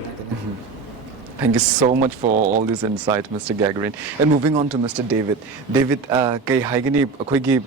Thank you so much for all this insight, Mr. Gagarin. And moving on to Mr. David. David, kay haigani akoigi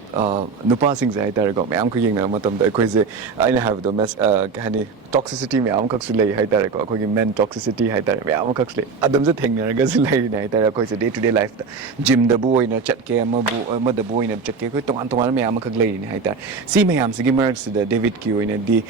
nupa sing zai tarago. Mayam ko yeng na matam da akoi je I have the mess kahani toxicity mayam kak sulai hai tarago. Akoigi men toxicity hai tarago. Mayam kak sulai. Adam se theng na ga sulai na hai tarago. Akoi se day to day life da gym da boy na chat ke ma da boy na chat ke koi tongan mayam kak lai na hai tar. Si mayam se gi marks da David ki oi na di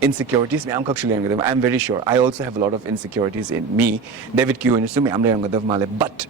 insecurities mayam kak sulai ngam. I'm very sure. I also have a lot of insecurities in me. David Q and Sumi Amle Male, but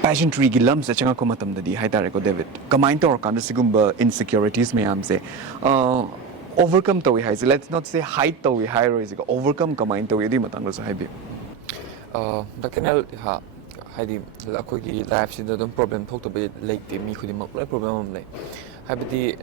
pageantry gilums at Changakomatam the Hidareko David. Kamainto or Kandasigumba insecurities may am say. Overcome Towi High. Let's not say height Towi High is overcome Kamainto Yedimatangas Hibi. Dakanel Heidi Lakogi lives in the problem talked about late the Mikudima problem late. Habiti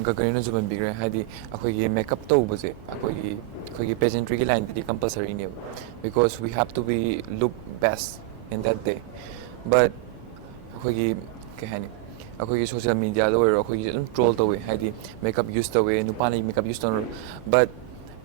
Gagarino Zuban Bigre Heidi Akogi makeup to was it. Akogi pageantry line the compulsory name because we have to be look best in that day. But Akogi Kahani. Akogi social media or Akogi trolled away, Heidi makeup used away, Nupani makeup used on. But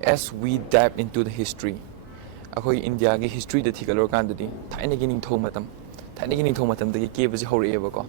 as we dive into the history, Akogi India history the Tigalor Kandadi, tiny getting tomatum, the cave is horrible ever.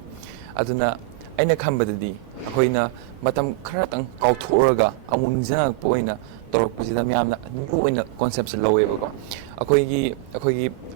Aduna Aina Kambadi, Akoina, Matam Karatang, Kautoraga, Amunzana Poina, Torpusitamiana, new in concepts low ever. Akogi,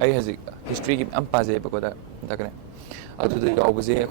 I has a history ampaze Bagoda, Dagane. Adu the opposite,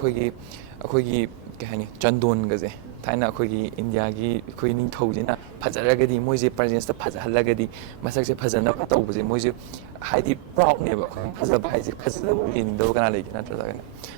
Akogi Kahani, Chandon Gaze, Taina Akogi, Indiagi, Queening Tozina, Pazaragadi, Moise Presidents, the Pazalagadi, Massax Pazana, Tozi, Moise, highly proud neighbor, Pazal in Dogana Lake,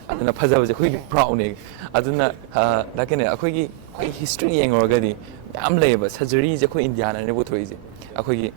and a Pazal was a quick proud name. Aduna, Dakane, Akogi, history and orgadi, I'm labor, surgery is a queen Indiana, and never too easy. Akogi,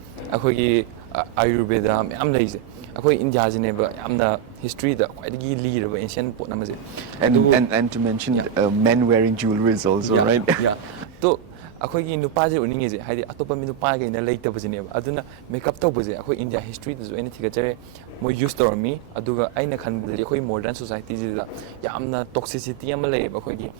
Ayurveda, I'm lazy. Akogi India's neighbor, I'm the history that quite a leader of ancient Portnamazin. And to mention men wearing jewelry is also, right? Yeah. So, Akogi Nupazi running is it, Hadi Atopami Nupaga in a later was in Aduna make up top was it, Ako India history, there's anything more used to me, Aduga Aina can the modern society, Yamna toxicity, Amalay, Akogi,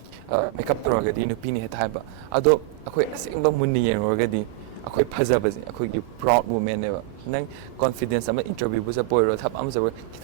make up Toragadi, Nupini Hataba, Ado, Ako a single Muni and Rogadi. Ako'y pazabas, ako'y proud woman never. Nang confidence ama interview was a boy or tap am sa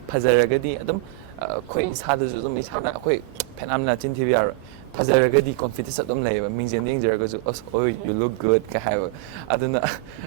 pazaragadi adam ako'y sada zum isana ako'y penam na chin TVR pazaragadi confidence adam lay means ending jaraga so oh you look good ka have aduna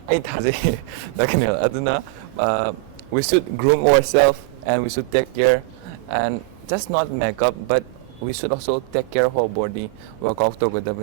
ay thaje dakanel aduna we should groom ourselves and we should take care and just not makeup but we should also take care of our body, work out together.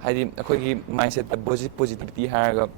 Hadi, ako'y mindset the positivity haraga.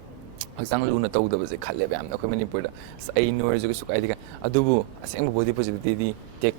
Hagsang luna tawda ba se khalle ba amna ako'y Manipur da. Sa ay noor jo suk ay diga. Adubu aseng body positivity take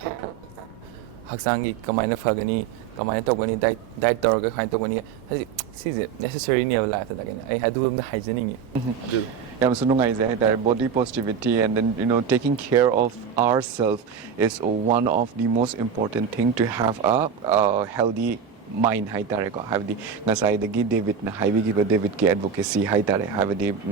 hagsang kamay na fagani, kamay na tawgani diet tawga kain tawgani. Hadi, see necessary in your life da gani. Ay adu na hygiene. Adu. Yeah, so that body positivity and then taking care of ourselves is one of the most important thing to have a healthy mind hai tare ko have the ngasai the David na have give David ki advocacy hai tare have the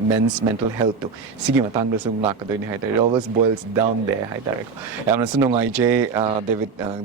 men's mental health to sige matang do sung lak do ni hai tare it always boils down there hai tare ko am na sunong je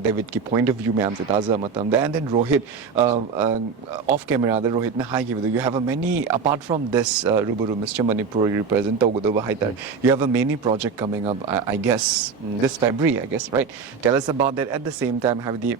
David ki point of view me am se taza matam and then Rohit off camera the Rohit na hai give you have a many apart from this RUBARU Mr. Manipuri represent to go hai tare you have a many project coming up I guess this February I guess right tell us about that at the same time have the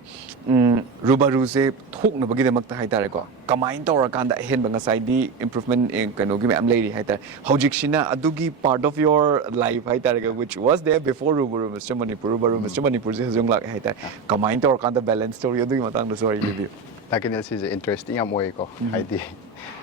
RUBARU se thok na bagi demak ta hai tare ko kamain tor kan da hen banga sai di improvement in kano gi am lady hai tare hojik shina adugi part of your life hai tare which was there before RUBARU Mr. Manipur se jong lak hai tare kamain tor kan da balance story adugi matang da story review takin is interesting am way ko idea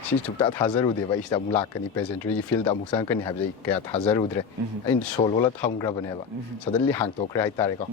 si tukta thazaru de ba ista mulakani pageantry field amusan kan have kaya thazaru dre in solo la thamgra baneba suddenly hang to cry tare ko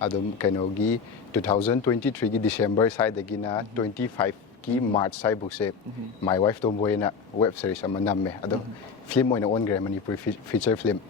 adum kainogi 2023 gi December side gina 25 ki March side book se my wife tomboy na web series am namme ado film oina on gra Manipur feature film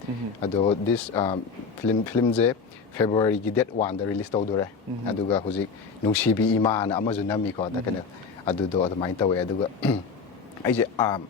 ado this film je February gi date 1 da release tawdore aduga huzik nungsibi ima na amazu nami ko da kana adu do adumai tawe aduga ai je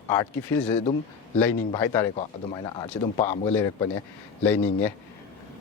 art ki field je dum lining bai tare ko adumai na art je dum pa am ga lerak pane lining e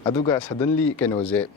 aduga suddenly keno je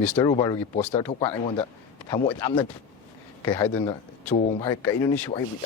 Mr. Rubaru gi poster thok pan aingonda thamoi amna kai haiduna chung bhai kainu ni siwai bu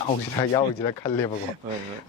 yaw jira khalle ba ko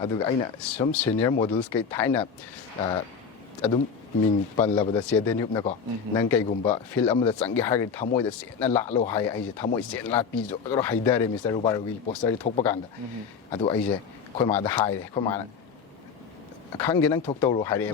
aduga aina some senior models kai thaina adum ming pan labada se denup na ko nang kai gumba fil amada changi har thamoi da se na la lo hai ai je thamoi se la pi jo ro haidare Mr. Rubaru gi poster thok pa kanda adu ai je khoi ma da hai re khoi ma na khang ge nang thok tawro hai re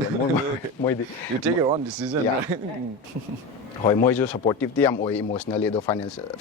moi You take your own decision, right? Hoi moi jo supportive ti am oi emotionally do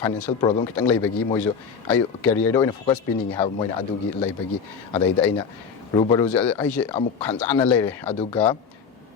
financial problem kitang leibagi moi jo ai career do ina focus pinning ha moi na adugi leibagi adai da ina Rubaru ai je amuk khanjana leire aduga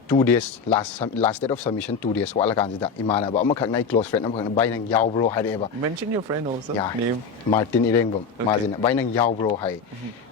2 days last date of submission 2 days wala kan da imana ba amakak nai close friend amakak bai nang yaw bro hai ba Mention your friend also. yeah Name. Martin Irengbom majina bai nang yaw bro hai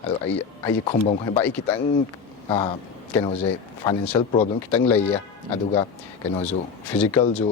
adu ai khombom khoi bai kitang keno je financial problem kitang leiya aduga keno jo physical jo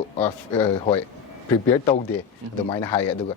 hoi prepare tawde adumaina hai aduga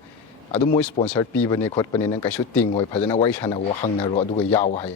adu moi sponsor pi bane khot pane nang kaisu ting hoi phajana wai sana wo hangna ro aduga yaw hai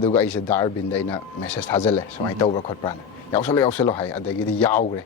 aduga ai se darbin daina message thajale somai tawra khot prana yausalo hai adagi di yawgre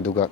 aduga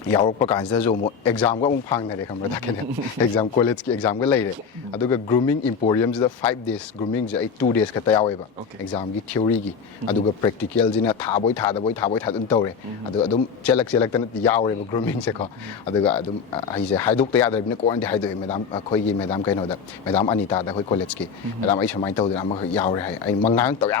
yaurpa kansa jo mo exam ga phang na re khamra da kene exam college ki exam ga leire aduga grooming emporium is the 5 days grooming je 2 days ka tayawe ba exam gi theory gi aduga practical jina thaboi thadun tawre aduga adum chelak tan yaure ba grooming se ko aduga adum ai je haiduk ta yadre ne ko andi haidoi madam khoi gi madam kaino da madam Anita da khoi college ki madam ai samai tawdina ma yaure hai ai mangang taw ya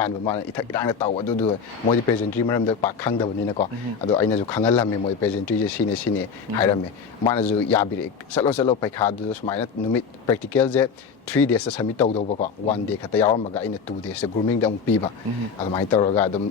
man ba ma ithak irang taw adu moi pageantry maram da pa khang da bani na ko adu aina ju khangal lam moi pageantry je sine hairame mana ju yabire salo paikha du sumaina numit practical je 3 days submit tawdo ba ko 1 day khata yawamaga ina 2 days grooming dang piba admai tawraga adum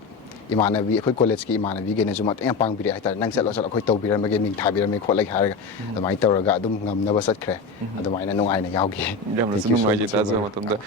imanabi khoi college ki imanabi ge ne ju mat yang pangbire ai tar nang salo khoi tawbirame ge ming thabirame kholai haraga admai tawraga adum ngamna ba satkre admai na nungai na yawgi Jamna sunu ngai ji tazo matum da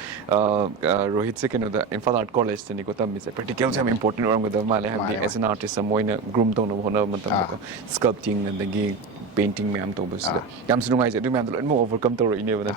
Rohit se keno da Imphal Art College se ni ko tam se practical jam important orang da male have the as an artist moina groom tong no hona matam ko sculpting and the painting ma'am to bus yam sunu ngai je du ma'am lo overcome to ine ba na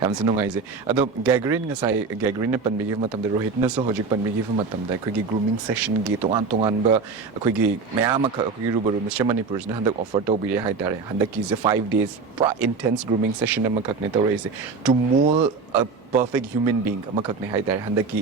yam sunu ngai je ado gagrin nga sai gagrin na pan mi give matam da Rohit na so hojik pan mi give matam da khoi gi grooming session gi tongan ba khoi gi mayam khoi gi Rubaru Mr. Manipur na handak offer to bi hai tare handak ki je 5 days pra intense grooming session ma khak ne to raise to mold a perfect human being amakak ne hai tare handaki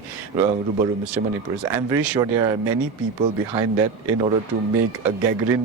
Rubaru Mr. Manipur. I'm very sure there are many people behind that in order to make a gagrin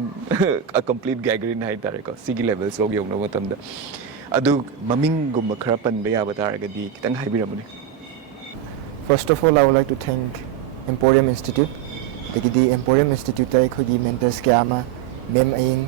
a complete gagrin hai tare ko sigi level so yong no matam da adu maming gum khara pan ba ya batara ga di kitang haibiramuni. First of all, I would like to thank Emporium Institute. The Emporium Institute ta khoi mentors kama mem aing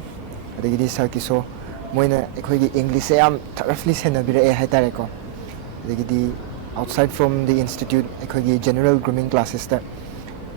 the sir kiso moina khoi English am thoroughly senabira e hai tare ko the outside from the institute khoi general grooming classes ta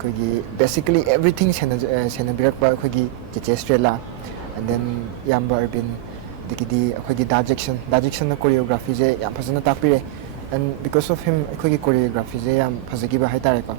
khoi basically everything senabirak ba khoi Chestrela and then yamba urban the khoi dajection na choreography je yam phajana tapire and because of him khoi choreography je yam phajagi ba hai tare ko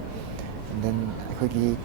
and then khoi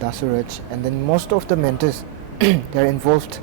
Dasuraj and then most of the mentors they are involved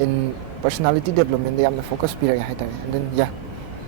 in personality development they am the focus pira hai tare and then yeah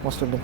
most of them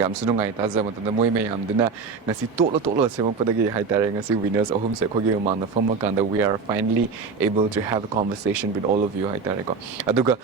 yam sunu ngai ta za matam da moi me yam dina ngasi tolo semang padagi hai tare ngasi winners ahum se khogi ma na fam kan da we are finally able to have a conversation with all of you hai tare ko aduga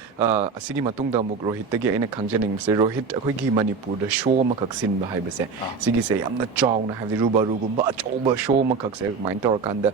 asigi matung da muk Rohit tagi aina khangjaning se Rohit khoi gi Manipur da show ma khak sin ba hai ba se sigi se yam na chaw na have the Rubaru gum ba chaw ba show ma khak se mind tor kan da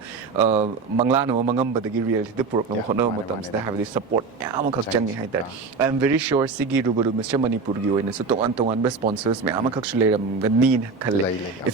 mangla no mangam ba dagi reality the pro no hono matam se have the support yam khak changi hai tare I am very sure sigi Rubaru Mr. Manipur gi oina so tongan ba sponsors if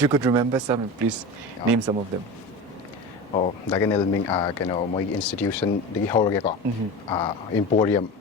you could remember some, please name some of them. Oh, daganel ming kano moi institution digi horge ko Emporium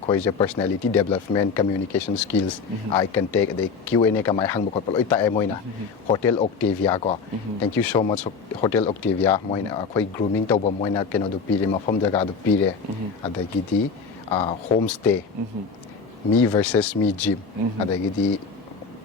khoi je personality development communication skills I can take the Q&A ka mai hang ko palo ita e moina Hotel Octavia ko thank you so much Hotel Octavia moina khoi grooming to ba moina kano do pire mafam jaga do pire adagi di homestay me versus me gym adagi di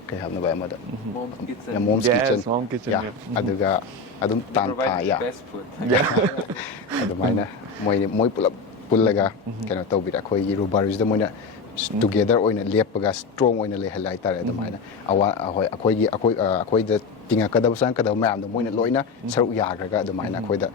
kay have na ba amada Mom's kitchen. ya mom's Yes, kitchen mom kitchen, ya yeah. aduga adum They tan provide tha the ya best food. adumaina moi pulap pullaga kano tawbira khoi gi rubarus da moina together oina lepaga strong oina le halai tare adumaina awa ahoi akhoi da tinga kadab sang kadab mayam da moina loina saru yagraga adumaina khoi da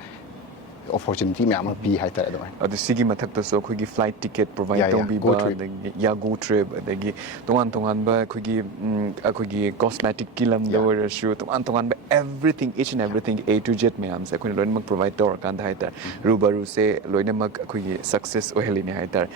opportunity mayam pi hai tare adumaina adu sigi mathak ta so khoi gi flight ticket provide Yeah, tong yeah, bi go ba trip. ya go trip adagi tongan ba khoi gi cosmetic kilam da Yeah. or shoot tongan ba everything each and everything A to Z mayam se khoi loin mak provide tor kan da hai tar rubaru se loin mak khoi gi success oheli ne hai tar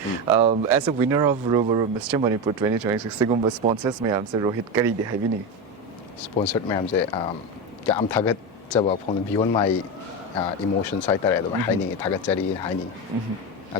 as a winner of rubaru Mr. Manipur 2026 sigum sponsors mayam se rohit kari de hai bini sponsored mayam se am thagat chaba phone beyond my emotions hai tare adumai haini thagat chari haini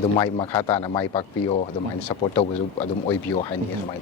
adu mai makata na mai pakpio adumai support tawbu adum oibio haini adumai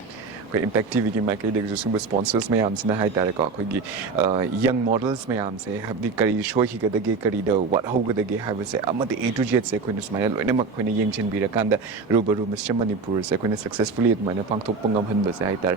khoi impact tv gi mai kai de ju sum sponsors mayam sina hai tare ko khoi gi young models mayam se habdi kari show hi ga de ge kari da what how ga de ge have se amadi A to Z se khoi nu smile loina mak khoi na yeng chen bi ra kan da rubaru Mr. Manipur se khoi na successfully at mana pang thok pangam han ba se hai tar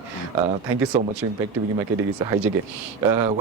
thank you so much impact tv gi mai kai de gi se hai jage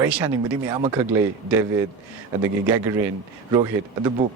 wai shining mudi me amakhagle David adagi Gagarin Rohit adu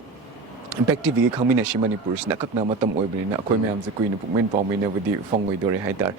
impact tv gi khangminasi Manipur sna kakna matam oibni akhoi mayam se kuina pukmen pawmina with the fongoi dore hai tar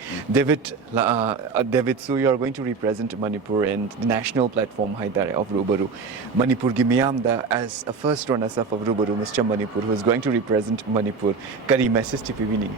David so you are going to represent Manipur in the national platform hai tar of rubaru Manipur gi mayam da as a first runner up of rubaru Mr. Manipur who is going to represent Manipur kari message to pibini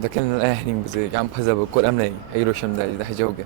The can I think was a young Pazaba quote am like Hiroshim that is the joke.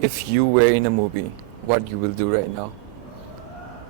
If you were in a movie, what you will do right now?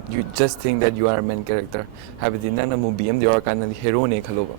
You just think that you are a main character. Have the nana movie and the organ and the hero ne kaloba.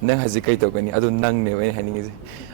Nang has a kite of any other nang never hanging is.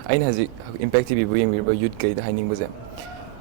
I has impacted people in you'd get the hanging was them.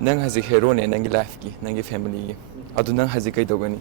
Nang has a hero and nangi lafki, nangi family. Adu nang has a kite of any.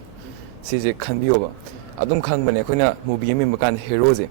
Says it can be over. I don't come when I couldn't movie in Makan heroes.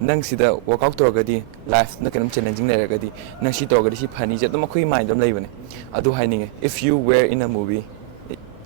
Nang sida workout torgadi life na kanam challenging na ragadi nang si torgadi si phani je to makoi mind am laibane adu haining if you were in a movie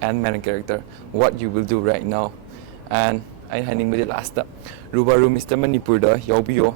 and main character what you will do right now and I haining me last rubaru Mr. Manipur da yaubiyo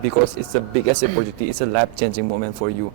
because it's the biggest opportunity, it's a life changing moment for you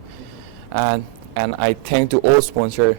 and I thank to all sponsor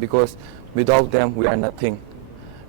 because without them we are nothing.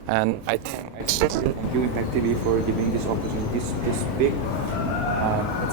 And I thank you Impact TV for giving this opportunity this big.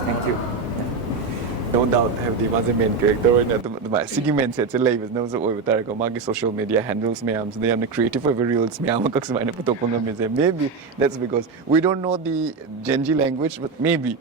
Thank you. no doubt have the was a main character in the sigi men sets a live no so over tar ko magi social media handles mayam they are creative over reels mayam ka smaina putok pangam me maybe that's because we don't know the Genji language but maybe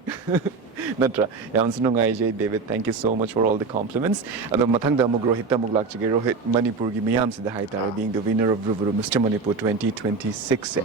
natra yam sunu ngai jay David thank you so much for all the compliments and mathang da mug Rohit mug lak chige Rohit Manipur gi mayam se da hai tar being the winner of rubaru Mr. Manipur 2026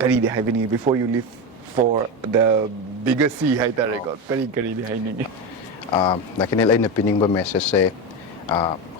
kari de having before you leave for the bigger sea hai tar ko kari de hai ni lakini lai na pining ba message se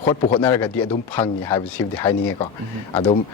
hot pu hot na raga di adum phangi have received the hiding ko adum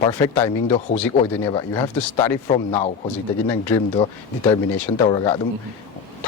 perfect timing do hozik oi done ba you have to start it from now hozik tagi nang dream do determination tawraga adum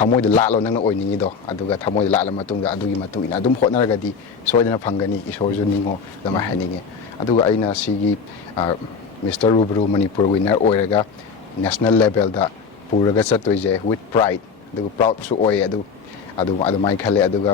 thamoi da la lo nang oi ningi do aduga thamoi da la matung da adugi matung ina adum hot na raga di soidana phangani isor ju ningo lama haninge aduga aina sigi Mr. Rubaru Manipur winner oiraga national level da puraga chatoije with pride aduga proud su oi adu mai khale aduga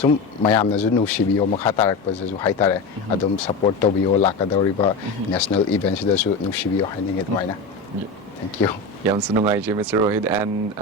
sum mayam na ju nu sibiyo makha tarak pa ju hai tare adum support to biyo lakadoriba national events da su nu sibiyo haning it maina thank you yam sunungai je Mr. Rohit and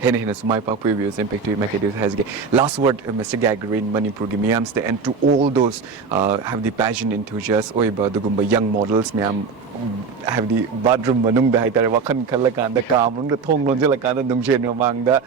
hene sumai pa previous impact to make it has last word Mr. Gagarin Manipur gi miyam ste and to all those have the passion enthusiasts oiba dugumba young models miyam have the bathroom manung da haitare wakhan khalakan da kamung da thong lon jela kan da nungchen mang da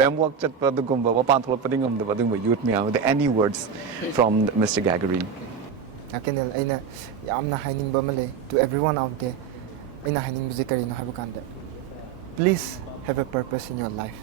ram walk chat pa dugumba wa pan tholop pading am da dugumba youth miyam the any words from Mr. Gagarin Akenel aina yamna haining ba male to everyone out there aina haining bu zikari no habu kanda please have a purpose in your life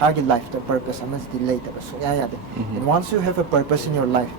Hagi life the purpose amas delay ta so ya de and once you have a purpose in your life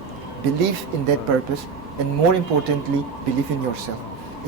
believe in that purpose and more importantly believe in yourself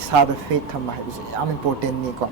is how the faith tham hai is am important ni ko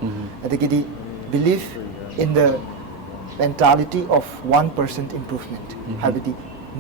adagidi believe in the mentality of 1% improvement habiti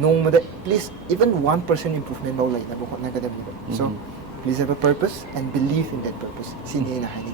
no matter please even 1% improvement no like na so please have a purpose and believe in that purpose sini na hai ni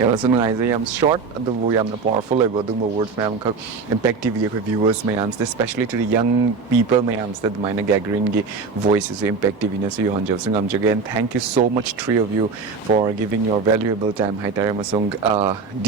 ꯌꯥꯝꯅ ꯅꯨꯡꯉꯥꯏꯖꯩ ꯌꯥꯝ short ꯑꯗꯨꯕꯨ ꯌꯥꯝꯅ powerful ꯑꯣꯏꯕ ꯑꯗꯨꯒꯨꯝꯕ words ꯃꯌꯥꯝꯈꯛ impact ꯇꯤꯚꯤꯒꯤ ꯑꯩꯈꯣꯏ ꯚ꯭ꯌꯨꯋꯔꯁ ꯃꯌꯥꯝꯁꯤꯗ ꯁ꯭ꯄꯦꯁꯤꯌally to ꯗ ꯌꯪ ꯄꯤꯄꯜ ꯃꯌꯥꯝꯁꯤꯗ ꯑꯗꯨꯃꯥꯏꯅ ꯒꯦꯒꯔꯤꯟꯒꯤ ꯚꯣꯏꯁꯁꯤꯁꯨ ꯏꯝꯄꯦꯛ ꯇꯤꯚꯤꯅꯁꯨ ꯌꯧꯍꯟꯖꯕꯁꯨ ꯉꯝꯖꯒꯦ and thank you so much three of you for giving your valuable time ꯍꯥꯏꯇꯥꯔꯦ ꯑꯃꯁꯨꯡ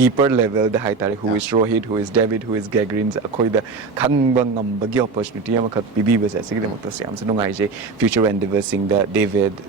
ꯗꯤꯄꯔ ꯂꯦꯚꯦꯜꯗ ꯍꯥꯏꯇꯥꯔꯦ ꯍꯨ ꯏꯁ ꯔꯣꯍꯤꯠ ꯍꯨ ꯏꯁ ꯗꯦꯕꯤꯠ ꯍꯨ ꯏꯁ ꯒꯦꯒꯔꯤꯟꯁ ꯑꯩꯈꯣꯏꯗ ꯈꯪꯕ ꯉꯝꯕꯒꯤ ꯑꯣꯄꯣꯔꯆꯨꯅꯤꯇꯤ ꯑꯃꯈꯛ ꯄꯤꯕꯤꯕꯁꯦ ꯑꯁꯤꯒꯤꯗꯃꯛꯇꯁꯨ ꯌꯥꯝꯁꯨ ꯅꯨꯡꯉꯥꯏꯖꯩ ꯐ꯭ꯌꯨꯆꯔ ꯑꯦꯟꯗꯤꯚꯔꯁꯤꯡꯗ ꯗꯦꯕꯤꯠ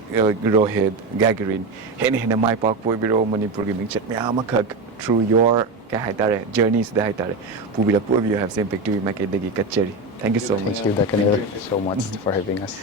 ꯔꯣꯍꯤꯠ ꯒꯦꯒꯔꯤꯟ ꯍꯦꯟꯅ ꯃꯥꯏ ꯄꯥꯛꯄ ꯑꯣꯏꯕꯤꯔꯣ ꯃꯅꯤꯄꯨꯔꯒꯤ ꯃꯤꯡꯆꯠ ꯃꯌꯥꯝ ꯑꯃꯈꯛ through your ꯀꯩ ꯍꯥꯏꯇꯥꯔꯦ ꯖꯔꯅꯤꯁꯤꯗ ꯍꯥꯏꯇꯥꯔꯦ ꯄꯨꯕꯤꯔꯛꯄ ꯑꯣꯏꯕꯤꯌꯨ ꯍꯥꯏꯕꯁꯦ ꯏꯝꯄꯦꯛ ꯇꯤꯚꯤ ꯃꯥꯏꯀꯩꯗꯒꯤ ꯀꯠꯆꯔꯤ thank you so Thank much you, Thank Dakanil, you, Impact so TV. much for having us.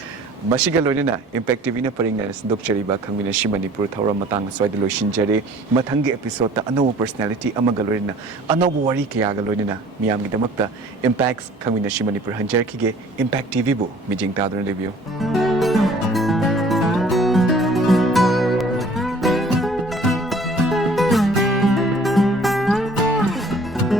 ꯃꯁꯤꯒ ꯂꯣꯏꯅꯅ ꯏꯝꯄꯦꯛ ꯇꯤꯚꯤꯅ ꯄꯔꯤꯡꯅ ꯁꯟꯗꯣꯛꯆꯔꯤꯕ ꯈꯪꯃꯤꯟꯅꯁꯤ ꯃꯅꯤꯄꯨꯔ ꯊꯧꯔꯝ ꯃꯇꯥꯡ ꯑꯁ꯭ꯋꯥꯏꯗ ꯂꯣꯏꯁꯤꯟꯖꯔꯦ ꯃꯊꯪꯒꯤ ꯑꯦꯄꯤꯁꯣꯗꯇ ꯑꯅꯧꯕ ꯄꯔꯁꯅꯦꯂꯤꯇꯤ ꯑꯃꯒ ꯂꯣꯏꯅꯅ ꯑꯅꯧꯕ ꯋꯥꯔꯤ ꯀꯌꯥꯒ ꯂꯣꯏꯅꯅ ꯃꯤꯌꯥꯝꯒꯤꯗꯃꯛꯇ ꯏꯝꯄꯦꯛ ꯈꯪꯃꯤꯟꯅꯁꯤ ꯃꯅꯤꯄꯨꯔ ꯍꯟꯖꯔꯛꯈꯤꯒꯦ ꯏꯝꯄꯦꯛ ꯇꯤꯚꯤꯕꯨ ꯃꯤꯠꯌꯦꯡ ꯇꯥꯗꯨꯅ ꯂꯩꯕꯤꯌꯨ